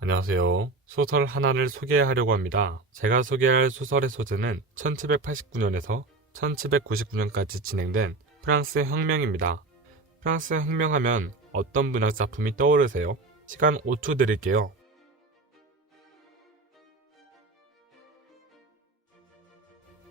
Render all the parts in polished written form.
안녕하세요. 소설 하나를 소개하려고 합니다. 제가 소개할 소설의 소재는 1789년에서 1799년까지 진행된 프랑스 혁명입니다. 프랑스 혁명하면 어떤 문학 작품이 떠오르세요? 시간 5초 드릴게요.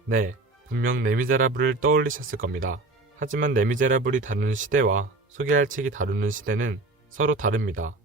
네, 분명 레미제라블을 떠올리셨을 겁니다. 하지만 레미제라블이 다루는 시대와 소개할 책이 다루는 시대는 서로 다릅니다.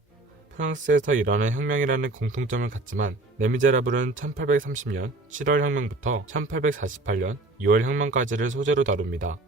프랑스에서 일어난 혁명이라는 공통점을 갖지만 레미제라블은 1830년 7월 혁명부터 1848년 2월 혁명까지를 소재로 다룹니다.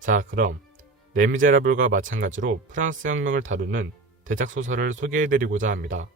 자, 그럼 레미제라블과 마찬가지로 프랑스 혁명을 다루는 대작 소설을 소개해드리고자 합니다.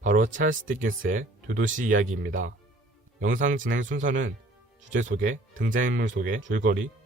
바로 찰스 디킨스의 두 도시 이야기입니다. 영상 진행 순서는 주제 소개, 등장인물 소개,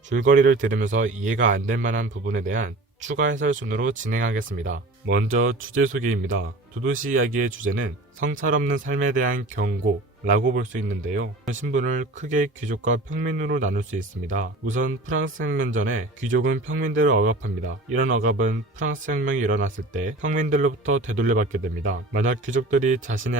줄거리를 들으면서 이해가 안 될 만한 부분에 대한 추가 해설 순으로 진행하겠습니다. 먼저 주제 소개입니다. 두 도시 이야기의 주제는 성찰없는 삶에 대한 경고라고 볼 수 있는데요. 신분을 크게 귀족과 평민으로 나눌 수 있습니다. 우선 프랑스 혁명 전에 귀족은 평민들을 억압합니다. 이런 억압은 프랑스 혁명이 일어났을 때 평민들로부터 되돌려받게 됩니다. 만약 귀족들이 자신의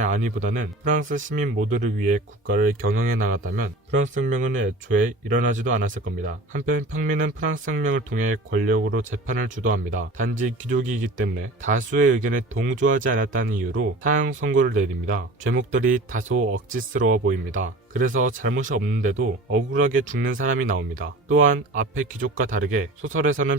안위보다는 프랑스 시민 모두를 위해 국가를 경영해 나갔다면 프랑스 혁명은 애초에 일어나지도 않았을 겁니다. 한편 평민은 프랑스 혁명을 통해 권력으로 재판을 주도합니다. 단지 귀족이기 때문에 다수의 의견에 동조하지 않았다는 이유로 사형 선고를 내립니다. 죄목들이 다소 억지스러워 보입니다. 그래서 잘못이 없는데도 억울하게 죽는 사람이 나옵니다. 또한 앞의 귀족과 다르게 소설에서는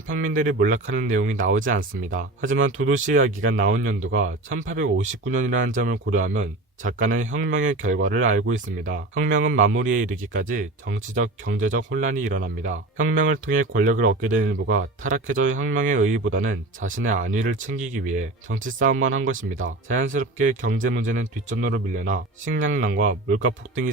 평민들이 몰락하는 내용이 나오지 않습니다. 하지만 두 도시 이야기가 나온 연도가 1859년이라는 점을 고려하면 작가는 혁명의 결과를 알고 있습니다. 혁명은 마무리에 이르기까지 정치적, 경제적 혼란이 일어납니다. 혁명을 통해 권력을 얻게 된 일부가 타락해져 혁명의 의의보다는 자신의 안위를 챙기기 위해 정치 싸움만 한 것입니다. 자연스럽게 경제 문제는 뒷전으로 밀려나 식량난과 물가 폭등이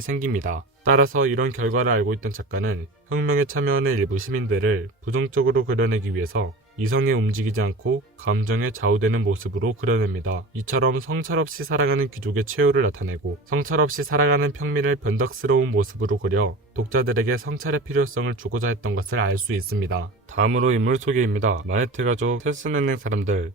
생깁니다. 따라서 이런 결과를 알고 있던 작가는 혁명에 참여하는 일부 시민들을 부정적으로 그려내기 위해서 이성에 움직이지 않고 감정에 좌우되는 모습으로 그려냅니다. 이처럼 성찰 없이 살아가는 귀족의 최후를 나타내고 성찰 없이 살아가는 평민을 변덕스러운 모습으로 그려 독자들에게 성찰의 필요성을 주고자 했던 것을 알 수 있습니다. 다음으로 인물 소개입니다. 마네트 가족, 텔스은행 사람들,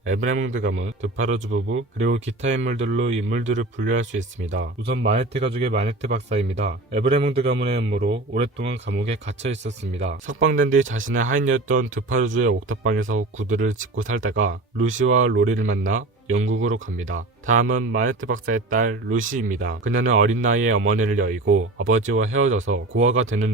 에브레몽드 가문, 드파르주 부부, 그리고 기타 인물들로 인물들을 분류할 수 있습니다. 우선 마네트 가족의 마네트 박사입니다. 에브레몽드 가문의 음모로 오랫동안 감옥에 갇혀 있었습니다. 석방된 뒤 자신의 하인이었던 드파르주의 옥탑방에서 구두를 짚고 살다가 루시와 로리를 만나 영국으로 갑니다. 다음은 마네트 박사의 딸 루시입니다. 그녀는 어린 나이에 어머니를 여의고 아버지와 헤어져서 고아가 되는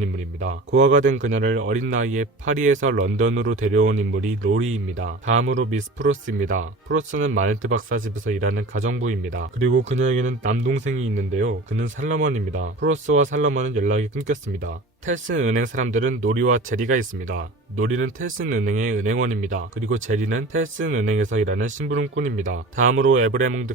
인물입니다. 고아가 된 그녀를 어린 나이에 파리에서 런던으로 데려온 인물이 로리입니다. 다음으로 미스 프로스입니다. 프로스는 마네트 박사 집에서 일하는 가정부입니다. 그리고 그녀에게는 남동생이 있는데요. 그는 살러먼입니다. 프로스와 살러먼은 연락이 끊겼습니다. 텔슨 은행 사람들은 노리와 제리가 있습니다. 노리는 텔슨 은행의 은행원입니다. 그리고 제리는 텔슨 은행에서 일하는 심부름꾼입니다. 다음으로 에브레몽드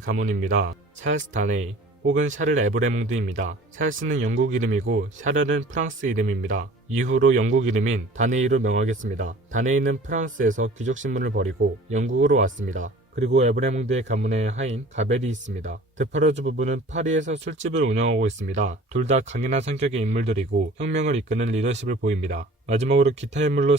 가문입니다. 찰스 다네이 혹은 샤를 에브레몽드입니다. 찰스는 영국 이름이고 샤르는 프랑스 이름입니다. 이후로 영국 이름인 다네이로 명하겠습니다. 다네이는 프랑스에서 귀족 신분을 버리고 영국으로 왔습니다. 그리고 에브레몽드의 가문의 하인 가벨이 있습니다. 드파르주 부부는 파리에서 술집을 운영하고 있습니다. 둘 다 강인한 성격의 인물들이고 혁명을 이끄는 리더십을 보입니다. 마지막으로 기타 인물로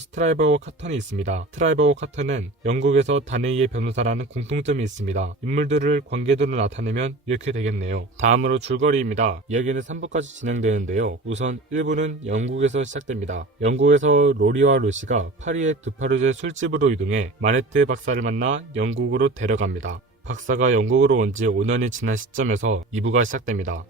스트라이버와 카턴이 있습니다. 스트라이버와 카턴은 영국에서 다네이의 변호사라는 공통점이 있습니다. 인물들을 관계도로 나타내면 이렇게 되겠네요. 다음으로 줄거리입니다. 이야기는 3부까지 진행되는데요. 우선 1부는 영국에서 시작됩니다. 영국에서 로리와 루시가 파리의 드파르주의 술집으로 이동해 마네트 박사를 만나 영국으로 데려갑니다. 박사가 영국으로 온 지 5년이 지난 시점에서 2부가 시작됩니다.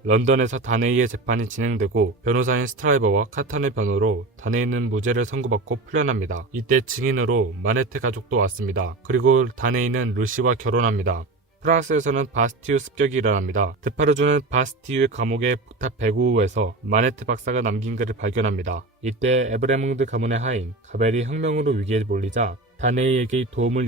런던에서 다네이의 재판이 진행되고 변호사인 스트라이버와 카탄의 변호로 다네이는 무죄를 선고받고 풀려납니다. 이때 증인으로 마네트 가족도 왔습니다. 그리고 다네이는 루시와 결혼합니다. 프랑스에서는 바스티유 습격이 일어납니다. 드파르주는 바스티유의 감옥의 북탑 배구에서 마네트 박사가 남긴 글을 발견합니다. 이때 에브레몽드 가문의 하인 가벨이 혁명으로 위기에 몰리자 다네이에게 도움을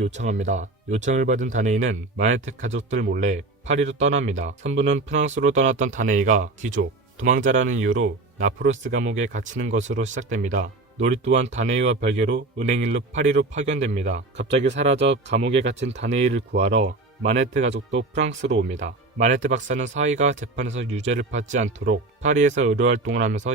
요청합니다. 요청을 받은 다네이는 마네트 가족들 몰래 파리로 떠납니다. 3부는 프랑스로 떠났던 다네이가 귀족, 도망자라는 이유로 나프로스 감옥에 갇히는 것으로 시작됩니다. 노리 또한 다네이와 별개로 은행일로 파리로 파견됩니다. 갑자기 사라져 감옥에 갇힌 다네이를 구하러 마네트 가족도 프랑스로 옵니다. 마네트 박사는 사위가 재판에서 유죄를 받지 않도록 파리에서 의료활동을 하면서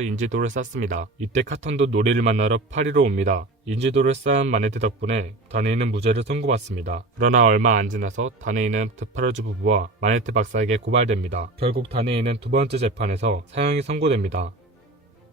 인지도를 쌓습니다. 이때 카턴도 노리를 만나러 파리로 옵니다. 인지도를 쌓은 마네트 덕분에 다네이는 무죄를 선고받습니다. 그러나 얼마 안 지나서 다네이는 드파르주 부부와 마네트 박사에게 고발됩니다. 결국 다네이는 두 번째 재판에서 사형이 선고됩니다.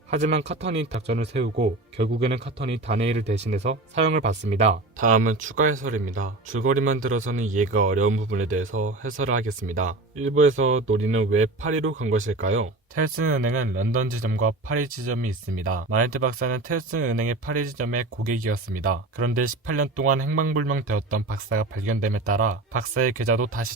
하지만 카턴이 작전을 세우고 결국에는 카턴이 다네이를 대신해서 사형을 받습니다. 다음은 추가 해설입니다. 줄거리만 들어서는 이해가 어려운 부분에 대해서 해설을 하겠습니다. 1부에서 노리는 왜 파리로 간 것일까요? 텔슨 은행은 런던 지점과 파리 지점이 있습니다. 마네트 박사는 텔슨 은행의 파리 지점의 고객이었습니다. 그런데 18년 동안 행방불명되었던 박사가 발견됨에 따라 박사의 계좌도 다시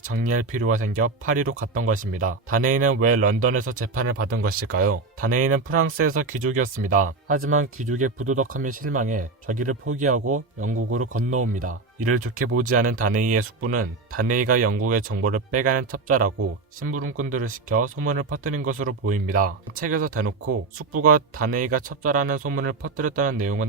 정리할 필요가 생겨 파리로 갔던 것입니다. 다네이는 왜 런던에서 재판을 받은 것일까요? 다네이는 프랑스에서 귀족이었습니다. 하지만 귀족의 부도덕함에 실망해 자기를 포기하고 영국으로 건너옵니다. 이를 좋게 보지 않은 다네이의 숙부는 다네이가 영국의 정보를 빼가는 첩자라고 심부름꾼들을 시켜 소문을 퍼뜨린 것으로 보입니다. 책에서 대놓고 숙부가 다네이가 첩자라는 소문을 퍼뜨렸다는 내용은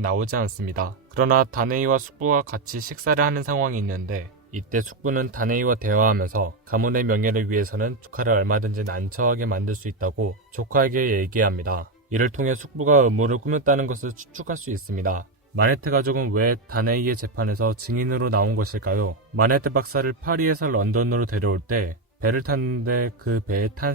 나오지 않습니다. 그러나 다네이와 숙부가 같이 식사를 하는 상황이 있는데 이때 숙부는 다네이와 대화하면서 가문의 명예를 위해서는 조카를 얼마든지 난처하게 만들 수 있다고 조카에게 얘기합니다. 이를 통해 숙부가 음모를 꾸몄다는 것을 추측할 수 있습니다. 마네트 가족은 왜 다네이의 재판에서 증인으로 나온 것일까요? 마네트 박사를 파리에서 런던으로 데려올 때 배를 탔는데 그 배에 탄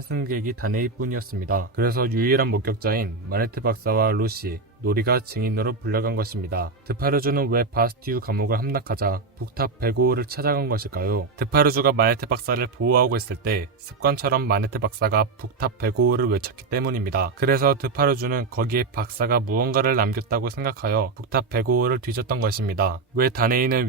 승객이 다네이뿐이었습니다. 그래서 유일한 목격자인 마네트 박사와 루시, 노리가 증인으로 불려간 것입니다. 드파르주는 왜 바스티유 감옥을 함락하자 북탑 베고우를 찾아간 것일까요? 드파르주가 마네트 박사를 보호하고 있을 때 습관처럼 마네트 박사가 북탑 베고우를 외쳤기 때문입니다. 그래서 드파르주는 거기에 박사가 무언가를 남겼다고 생각하여 북탑 베고우를 뒤졌던 것입니다. 왜 다네이는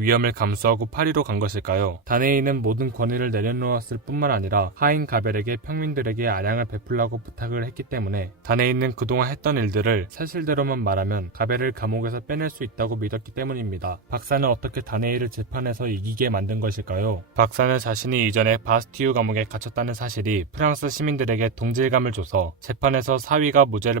위험을 감수하고 파리로 간 것일까요? 다네이는 모든 권위를 내려놓았을 뿐만 아니라 하인 가벨에게 평민들에게 아량을 베풀라고 부탁을 했기 때문에 다네이는 그동안 했던 일들을 사실대로만 말하면 가벨을 감옥에서 빼낼 수 있다고 믿었기 때문입니다. 박사는 어떻게 다네이를 재판에서 이기게 만든 것일까요? 박사는 자신이 이전에 바스티유 감옥에 갇혔다는 사실이 프랑스 시민들에게 동질감을 줘서 재판에서 사위가 무죄를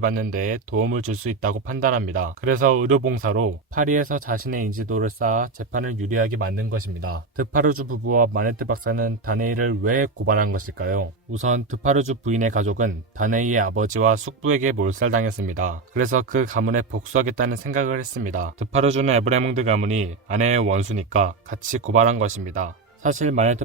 받는 데에 도움을 줄 수 있다고 판단합니다. 그래서 의료봉사로 파리에서 자신의 인지도를 쌓아 재판을 유리하게 만든 것입니다. 드파르주 부부와 마네트 박사는 다네이를 왜 고발한 것일까요? 우선 드파르주 부인의 가족은 다네이의 아버지와 숙부에게 몰살당했습니다. 그래서 그 가문에 복수하겠다는 생각을 했습니다. 드파르주는 에브레몽드 가문이 아내의 원수니까 같이 고발한 것입니다. 사실 마네트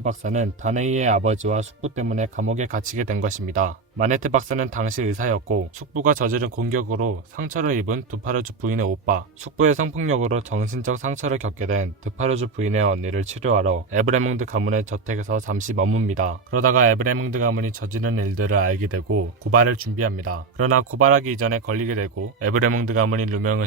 박사는 다네이의 아버지와 숙부 때문에 감옥에 갇히게 된 것입니다. 마네트 박사는 당시 의사였고 숙부가 저지른 공격으로 상처를 입은 드파르주 부인의 오빠, 숙부의 성폭력으로 정신적 상처를 겪게 된 드파르주 부인의 언니를 치료하러 에브레몽드 가문의 저택에서 잠시 머뭅니다. 그러다가 에브레몽드 가문이 저지른 일들을 알게 되고 고발을 준비합니다. 그러나 고발하기 이전에 걸리게 되고 에브레몽드 가문이 누명을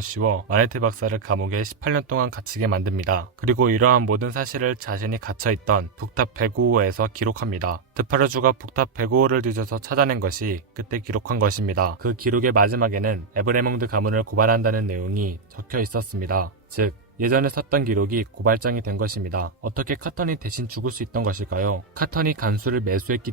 씌워 마네트 박사를 감옥에 18년 동안 갇히게 만듭니다. 그리고 이러한 모든 사실을 자신이 갇혀있던 북탑 베고우에서 기록합니다. 드파르주가 북탑 베고우를 뒤져서 찾아낸 것이 그때 기록한 것입니다. 그 기록의 마지막에는 에브레몽드 가문을 고발한다는 내용이 적혀 있었습니다. 즉 예전에 썼던 기록이 고발장이 된 것입니다. 어떻게 카턴이 대신 죽을 수 있던 것일까요? 카턴이 간수를 매수했기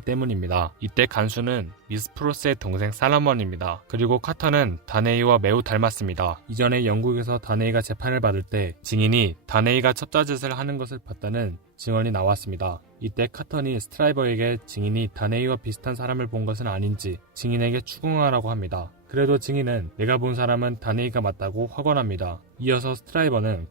때문입니다. 이때 간수는 미스 프로스의 동생 살라먼입니다. 그리고 카턴은 다네이와 매우 닮았습니다. 이전에 영국에서 다네이가 재판을 받을 때 증인이 다네이가 첩자짓을 하는 것을 봤다는 증언이 나왔습니다. 이때 카턴이 스트라이버에게 증인이 다네이와 비슷한 사람을 본 것은 아닌지 증인에게 추궁하라고 합니다. 그래도 증인은 내가 본 사람은 다네이가 맞다고 확언합니다. 이어서 스트라이버는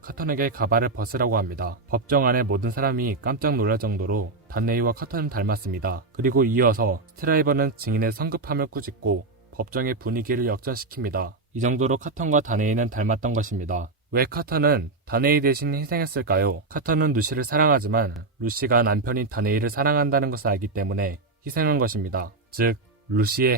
카턴에게 가발을 벗으라고 합니다. 법정 안의 모든 사람이 깜짝 놀랄 정도로 다네이와 카턴은 닮았습니다. 그리고 이어서 스트라이버는 증인의 성급함을 꾸짖고 법정의 분위기를 역전시킵니다. 이 정도로 카턴과 다네이는 닮았던 것입니다. 왜 카턴은 다네이 대신 희생했을까요? 카턴은 루시를 사랑하지만 루시가 남편인 다네이를 사랑한다는 것을 알기 때문에 희생한 것입니다. 즉 루시의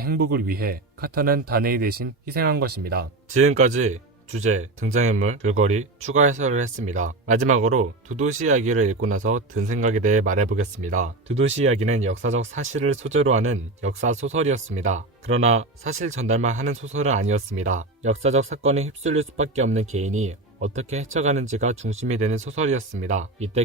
행복을 위해 카턴은 다네이 대신 희생한 것입니다. 지금까지 주제, 등장인물, 줄거리, 추가 해설을 했습니다. 마지막으로 두도시 이야기를 읽고 나서 든 생각에 대해 말해보겠습니다. 두도시 이야기는 역사적 사실을 소재로 하는 역사 소설이었습니다. 그러나 사실 전달만 하는 소설은 아니었습니다. 역사적 사건에 휩쓸릴 수밖에 없는 개인이 어떻게 헤쳐가는지가 중심이 되는 소설이었습니다. 이때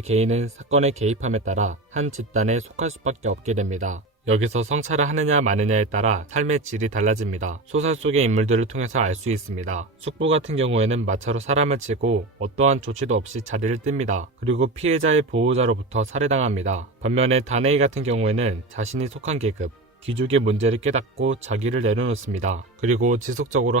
개인은 사건의 개입함에 따라 한 집단에 속할 수밖에 없게 됩니다. 여기서 성찰을 하느냐 마느냐에 따라 삶의 질이 달라집니다. 소설 속의 인물들을 통해서 알 수 있습니다. 숙부 같은 경우에는 마차로 사람을 치고 어떠한 조치도 없이 자리를 뜹니다. 그리고 피해자의 보호자로부터 살해당합니다. 반면에 다네이 같은 경우에는 자신이 속한 계급, 귀족의 문제를 깨닫고 자기를 내려놓습니다. 그리고 지속적으로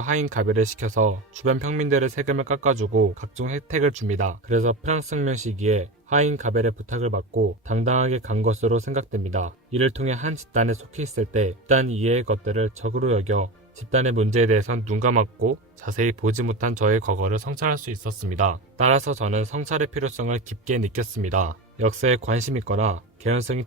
하인 가벨을 시켜서 주변 평민들의 세금을 깎아주고 각종 혜택을 줍니다. 그래서 프랑스 혁명 시기에 하인 가벨의 부탁을 받고 당당하게 간 것으로 생각됩니다. 이를 통해 한 집단에 속해 있을 때 집단 이해의 것들을 적으로 여겨 집단의 문제에 대해선 눈 감았고 자세히 보지 못한 저의 과거를 성찰할 수 있었습니다. 따라서 저는 성찰의 필요성을 깊게 느꼈습니다. 역사에 관심 있거나 개연성이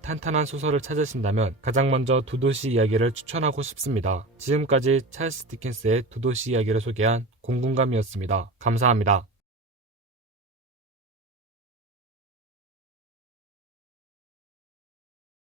탄탄한 소설을 찾으신다면 가장 먼저 두 도시 이야기를 추천하고 싶습니다. 지금까지 찰스 디킨스의 두 도시 이야기를 소개한 공군감이었습니다. 감사합니다.